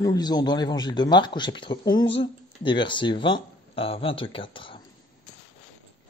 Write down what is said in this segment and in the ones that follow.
Nous lisons dans l'évangile de Marc au chapitre 11, des versets 20 à 24.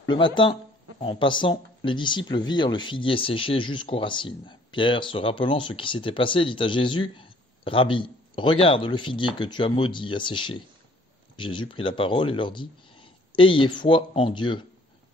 Le matin, en passant, les disciples virent le figuier séché jusqu'aux racines. Pierre, se rappelant ce qui s'était passé, dit à Jésus, « Rabbi, regarde le figuier que tu as maudit a séché. » Jésus prit la parole et leur dit, « Ayez foi en Dieu.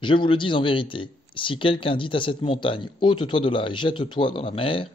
Je vous le dis en vérité, si quelqu'un dit à cette montagne, « Ôte-toi de là et jette-toi dans la mer »,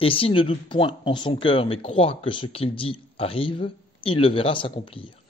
et s'il ne doute point en son cœur, mais croit que ce qu'il dit arrive, il le verra s'accomplir.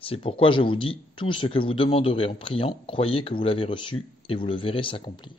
C'est pourquoi je vous dis, tout ce que vous demanderez en priant, croyez que vous l'avez reçu, et vous le verrez s'accomplir. »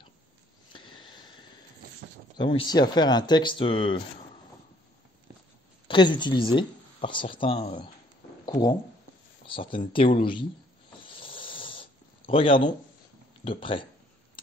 Nous avons ici affaire à un texte très utilisé par certains courants, certaines théologies. Regardons de près.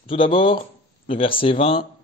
Tout d'abord, le verset 20,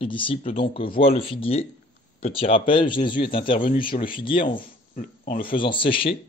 les disciples donc voient le figuier. Petit rappel, Jésus est intervenu sur le figuier en le faisant sécher,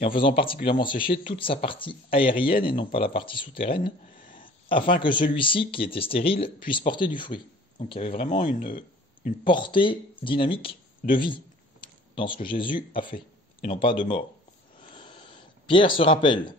et en faisant particulièrement sécher toute sa partie aérienne et non pas la partie souterraine, afin que celui-ci, qui était stérile, puisse porter du fruit. Donc il y avait vraiment une portée dynamique de vie dans ce que Jésus a fait, et non pas de mort. Pierre se rappelle.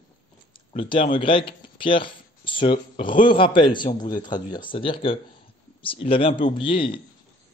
Le terme grec, Pierre se re-rappelle, si on pouvait traduire. C'est-à-dire qu'il l'avait un peu oublié.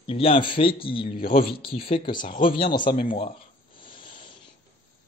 Il y a un fait qui fait que ça revient dans sa mémoire.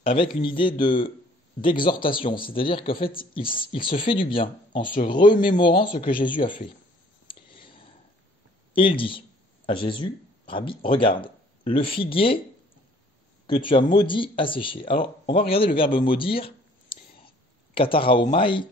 Avec une idée d'exhortation. C'est-à-dire qu'en fait, il se fait du bien en se remémorant ce que Jésus a fait. Et il dit à Jésus, « Rabbi, regarde, le figuier que tu as maudit a séché. » Alors, on va regarder le verbe maudire, kataraomai,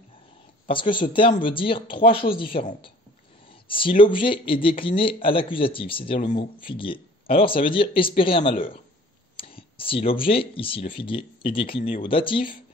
parce que ce terme veut dire trois choses différentes. Si l'objet est décliné à l'accusatif, c'est-à-dire le mot figuier, alors ça veut dire espérer un malheur. Si l'objet, ici le figuier, est décliné au datif,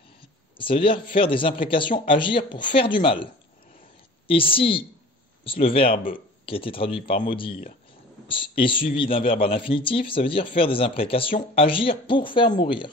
ça veut dire faire des imprécations, agir pour faire du mal. Et si le verbe qui a été traduit par maudire est suivi d'un verbe à l'infinitif, ça veut dire faire des imprécations, agir pour faire mourir.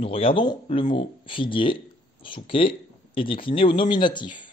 Nous regardons le mot figuier, souké, est décliné au nominatif.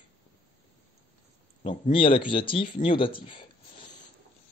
Donc ni à l'accusatif, ni au datif.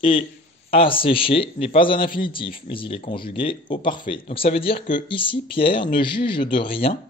Et a séché n'est pas un infinitif, mais il est conjugué au parfait. Donc ça veut dire que ici Pierre ne juge de rien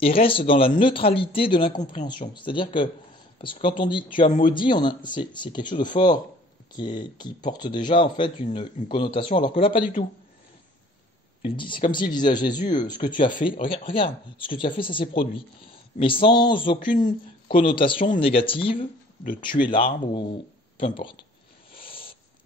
et reste dans la neutralité de l'incompréhension. C'est-à-dire que, parce que quand on dit tu as maudit, c'est quelque chose de fort qui porte déjà en fait une connotation, alors que là pas du tout. C'est comme s'il disait à Jésus, ce que tu as fait, regarde, ce que tu as fait, ça s'est produit. Mais sans aucune connotation négative de tuer l'arbre ou peu importe.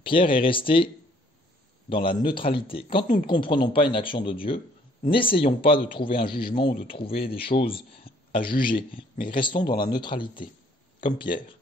Pierre est resté dans la neutralité. Quand nous ne comprenons pas une action de Dieu, n'essayons pas de trouver un jugement ou de trouver des choses à juger, mais restons dans la neutralité, comme Pierre.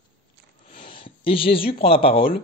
Et Jésus prend la parole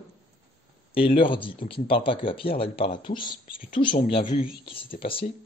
et leur dit, donc il ne parle pas que à Pierre, là il parle à tous, puisque tous ont bien vu ce qui s'était passé.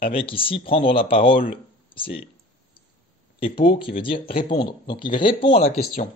Avec ici, prendre la parole, c'est épo qui veut dire répondre. Donc il répond à la question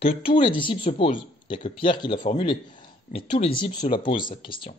que tous les disciples se posent. Il n'y a que Pierre qui l'a formulée, mais tous les disciples se la posent, cette question.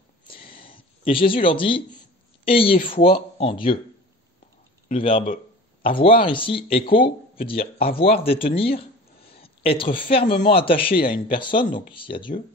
Et Jésus leur dit, « Ayez foi en Dieu ». Le verbe « avoir » ici, « écho » veut dire « avoir », « détenir », être fermement attaché à une personne, donc ici à Dieu,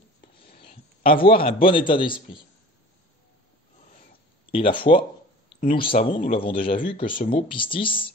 avoir un bon état d'esprit. Et la foi, nous le savons, nous l'avons déjà vu, que ce mot « pistis »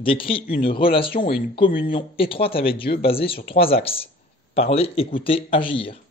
décrit une relation et une communion étroite avec Dieu basée sur trois axes. Parler, écouter, agir.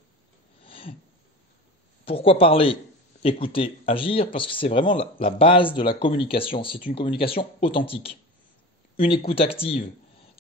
Pourquoi parler, écouter, agir? Parce que c'est vraiment la base de la communication. C'est une communication authentique. Une écoute active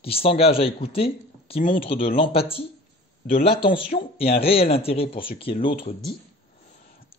qui s'engage à écouter, qui montre de l'empathie, de l'attention et un réel intérêt pour ce qui est l'autre dit,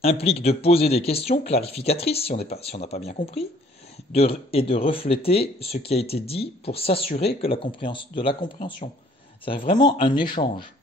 implique de poser des questions clarificatrices si on n'a pas bien compris, et de refléter ce qui a été dit pour s'assurer de la compréhension. C'est vraiment un échange.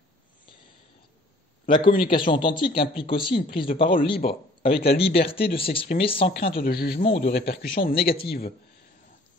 La communication authentique implique aussi une prise de parole libre, avec la liberté de s'exprimer sans crainte de jugement ou de répercussions négatives.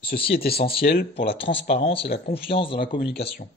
Ceci est essentiel pour la transparence et la confiance dans la communication.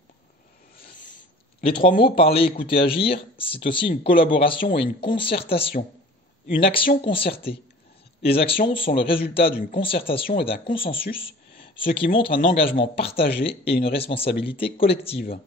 Les trois mots parler, écouter, agir, c'est aussi une collaboration et une concertation, une action concertée. Les actions sont le résultat d'une concertation et d'un consensus, ce qui montre un engagement partagé et une responsabilité collective.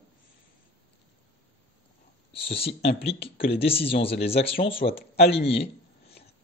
Ceci implique que les décisions et les actions soient alignées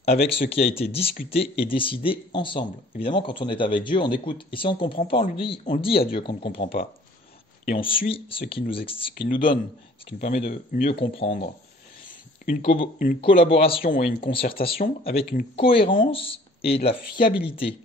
avec ce qui a été discuté et décidé ensemble. Évidemment, quand on est avec Dieu, on écoute. Et si on ne comprend pas, on le dit à Dieu qu'on ne comprend pas. Et on suit ce qu'il nous donne, ce qui nous permet de mieux comprendre. Une collaboration et une concertation avec une cohérence et de la fiabilité.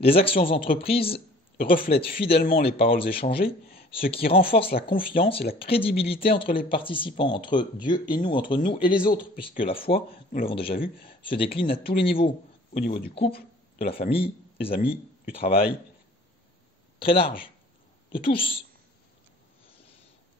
Les actions entreprises reflètent fidèlement les paroles échangées, ce qui renforce la confiance et la crédibilité entre les participants, entre Dieu et nous, entre nous et les autres, puisque la foi, nous l'avons déjà vu, se décline à tous les niveaux, au niveau du couple, de la famille, des amis, du travail, très large, de tous.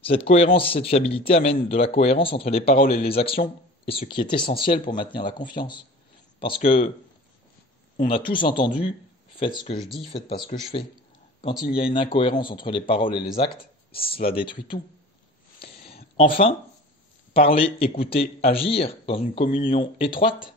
Cette cohérence et cette fiabilité amènent de la cohérence entre les paroles et les actions, et ce qui est essentiel pour maintenir la confiance. Parce que on a tous entendu « faites ce que je dis, faites pas ce que je fais ». Quand il y a une incohérence entre les paroles et les actes, cela détruit tout. Enfin, parler, écouter, agir dans une communion étroite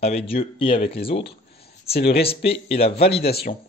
avec Dieu et avec les autres, c'est le respect et la validation.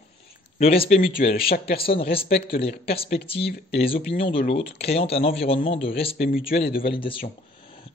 Le respect mutuel. Chaque personne respecte les perspectives et les opinions de l'autre, créant un environnement de respect mutuel et de validation.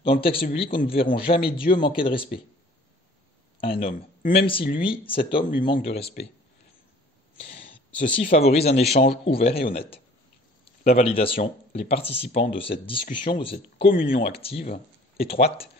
Dans le texte biblique, on ne verront jamais Dieu manquer de respect à un homme, même si lui, cet homme, lui manque de respect. Ceci favorise un échange ouvert et honnête. La validation, les participants de cette discussion, de cette communion active, étroite,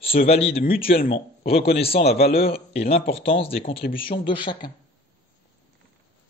se valident mutuellement, reconnaissant la valeur et l'importance des contributions de chacun.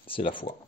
C'est la foi.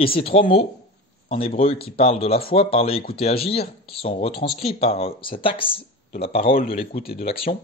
Et ces trois mots, en hébreu, qui parlent de la foi, parler, écouter, agir, qui sont retranscrits par cet axe de la parole, de l'écoute et de l'action,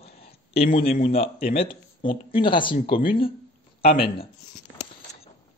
Emun, Emuna, Emet, ont une racine commune, Amen.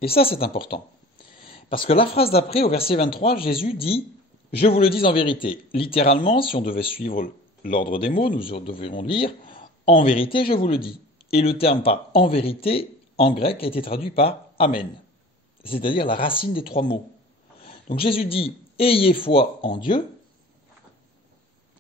Et ça, c'est important. Parce que la phrase d'après, au verset 23, Jésus dit « Je vous le dis en vérité ». Littéralement, si on devait suivre l'ordre des mots, nous devrions lire « En vérité, je vous le dis ». Et le terme par « en vérité » en grec a été traduit par « amen », c'est-à-dire la racine des trois mots. Donc Jésus dit « Ayez foi en Dieu »,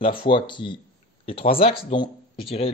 la foi qui est trois axes, dont je dirais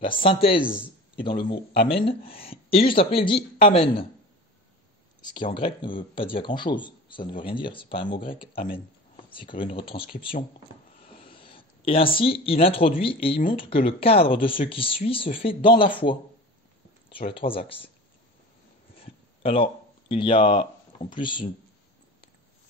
la synthèse est dans le mot « amen », et juste après il dit « amen ». Ce qui en grec ne veut pas dire grand-chose. Ça ne veut rien dire. C'est pas un mot grec, amen. C'est qu'une retranscription. Et ainsi, il introduit et il montre que le cadre de ce qui suit se fait dans la foi, sur les trois axes. Alors, il y a en plus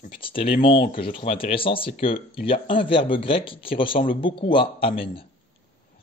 un petit élément que je trouve intéressant, c'est qu'il y a un verbe grec qui ressemble beaucoup à amen.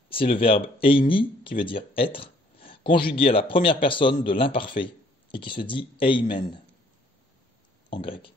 C'est le verbe eini, qui veut dire être, conjugué à la première personne de l'imparfait, et qui se dit Amen en grec.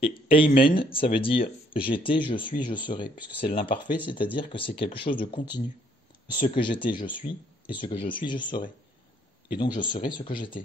Et Amen, ça veut dire j'étais, je suis, je serai, puisque c'est l'imparfait, c'est-à-dire que c'est quelque chose de continu. Ce que j'étais, je suis, et ce que je suis, je serai. Et donc je serai ce que j'étais.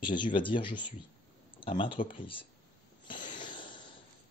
Jésus va dire je suis, à maintes reprises.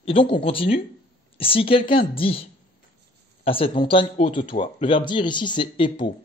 Et donc on continue. Si quelqu'un dit à cette montagne, ôte-toi, le verbe dire ici c'est épo.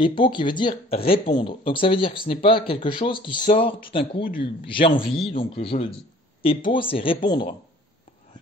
Épo qui veut dire répondre. Donc ça veut dire que ce n'est pas quelque chose qui sort tout d'un coup du j'ai envie, donc je le dis. Épo, c'est répondre.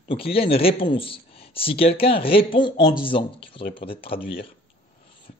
Donc il y a une réponse. Si quelqu'un répond en disant, qu'il faudrait peut-être traduire,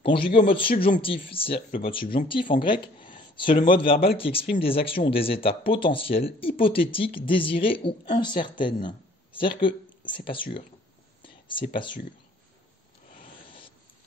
conjugué au mode subjonctif. Le mode subjonctif en grec, c'est le mode verbal qui exprime des actions ou des états potentiels, hypothétiques, désirés ou incertaines. C'est-à-dire que c'est pas sûr. C'est pas sûr.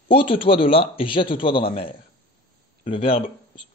Ôte-toi de là et jette-toi dans la mer. Le verbe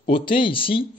ôter ici,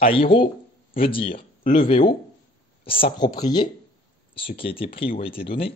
airo, veut dire lever haut, s'approprier, ce qui a été pris ou a été donné,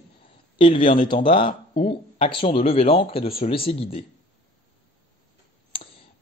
élever en étendard ou action de lever l'ancre et de se laisser guider.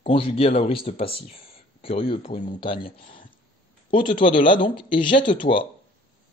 Conjugué à l'aoriste passif. Curieux pour une montagne. Ôte-toi de là donc et jette-toi.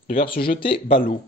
Le verbe se jeter, balo,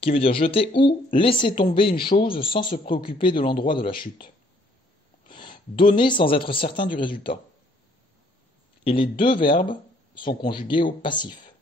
qui veut dire jeter ou laisser tomber une chose sans se préoccuper de l'endroit de la chute. Donner sans être certain du résultat. Et les deux verbes sont conjugués au passif.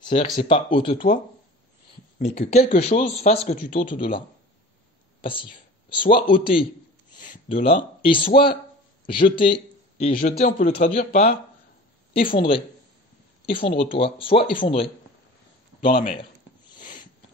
C'est-à-dire que c'est pas ôte-toi, mais que quelque chose fasse que tu t'ôtes de là. Passif. Soit ôter de là, et soit jeter. Et jeter, on peut le traduire par effondrer. Effondre-toi. Soit effondrer dans la mer.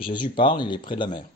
Jésus parle, il est près de la mer.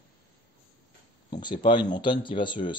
Donc c'est pas une montagne qui va se...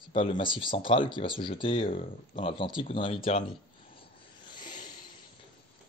C'est pas le massif central qui va se jeter dans l'Atlantique ou dans la Méditerranée.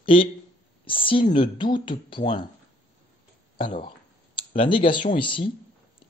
Et s'il ne doute point, alors, la négation ici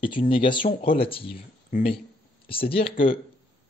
est une négation relative, mais, c'est-à-dire que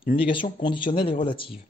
une négation conditionnelle et relative,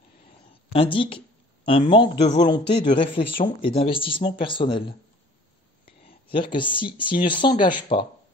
indique un manque de volonté, de réflexion et d'investissement personnel. C'est-à-dire que s'il ne s'engage pas,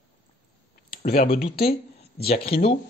le verbe douter, diacrino,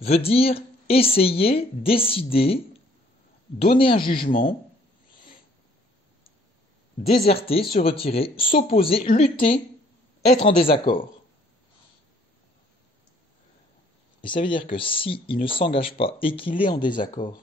veut dire essayer, décider, donner un jugement, déserter, se retirer, s'opposer, lutter, être en désaccord. Et ça veut dire que s'il ne s'engage pas et qu'il est en désaccord,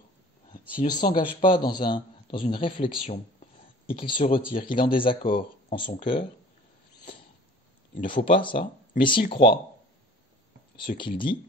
s'il ne s'engage pas dans une réflexion et qu'il se retire, qu'il est en désaccord en son cœur, il ne faut pas ça, mais s'il croit, ce qu'il dit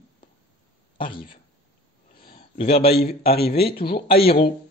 arrive. Le verbe arriver, toujours airo,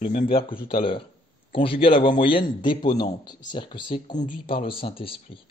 le même verbe que tout à l'heure. Conjugué à la voix moyenne déponente, c'est-à-dire que c'est conduit par le Saint-Esprit.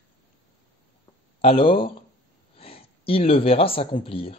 Alors, il le verra s'accomplir.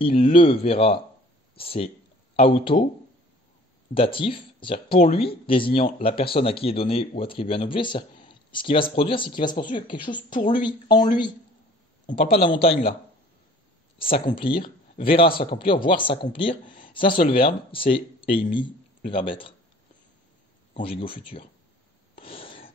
Il le verra, c'est auto, datif, c'est-à-dire pour lui, désignant la personne à qui est donné ou attribué un objet, c'est-à-dire ce qui va se produire, c'est qu'il va se produire quelque chose pour lui, en lui. On ne parle pas de la montagne là. S'accomplir, verra s'accomplir, voir s'accomplir, c'est un seul verbe, c'est eimi, le verbe être, conjugué au futur.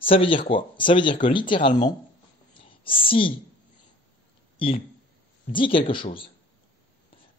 Ça veut dire quoi? Ça veut dire que littéralement, si il dit quelque chose,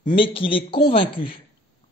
mais qu'il est convaincu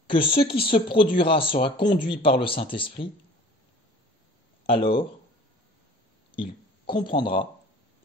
que ce qui se produira sera conduit par le Saint-Esprit, alors il comprendra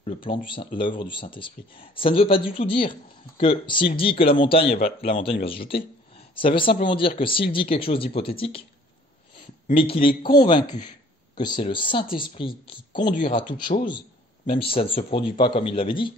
l'œuvre du Saint-Esprit. Ça ne veut pas du tout dire que s'il dit que la montagne va se jeter, ça veut simplement dire que s'il dit quelque chose d'hypothétique, mais qu'il est convaincu que c'est le Saint-Esprit qui conduira toute chose, même si ça ne se produit pas comme il l'avait dit,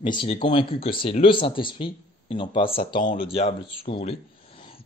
mais s'il est convaincu que c'est le Saint-Esprit, et non pas Satan, le diable, tout ce que vous voulez,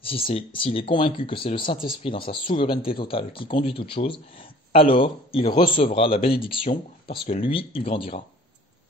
s'il est convaincu que c'est le Saint-Esprit dans sa souveraineté totale qui conduit toute chose, alors il recevra la bénédiction parce que lui, il grandira.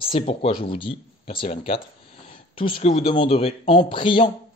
C'est pourquoi je vous dis, verset 24, tout ce que vous demanderez en priant,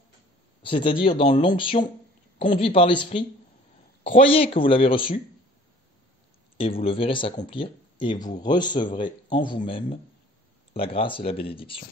c'est-à-dire dans l'onction conduite par l'Esprit, croyez que vous l'avez reçu et vous le verrez s'accomplir et vous recevrez en vous-même la grâce et la bénédiction.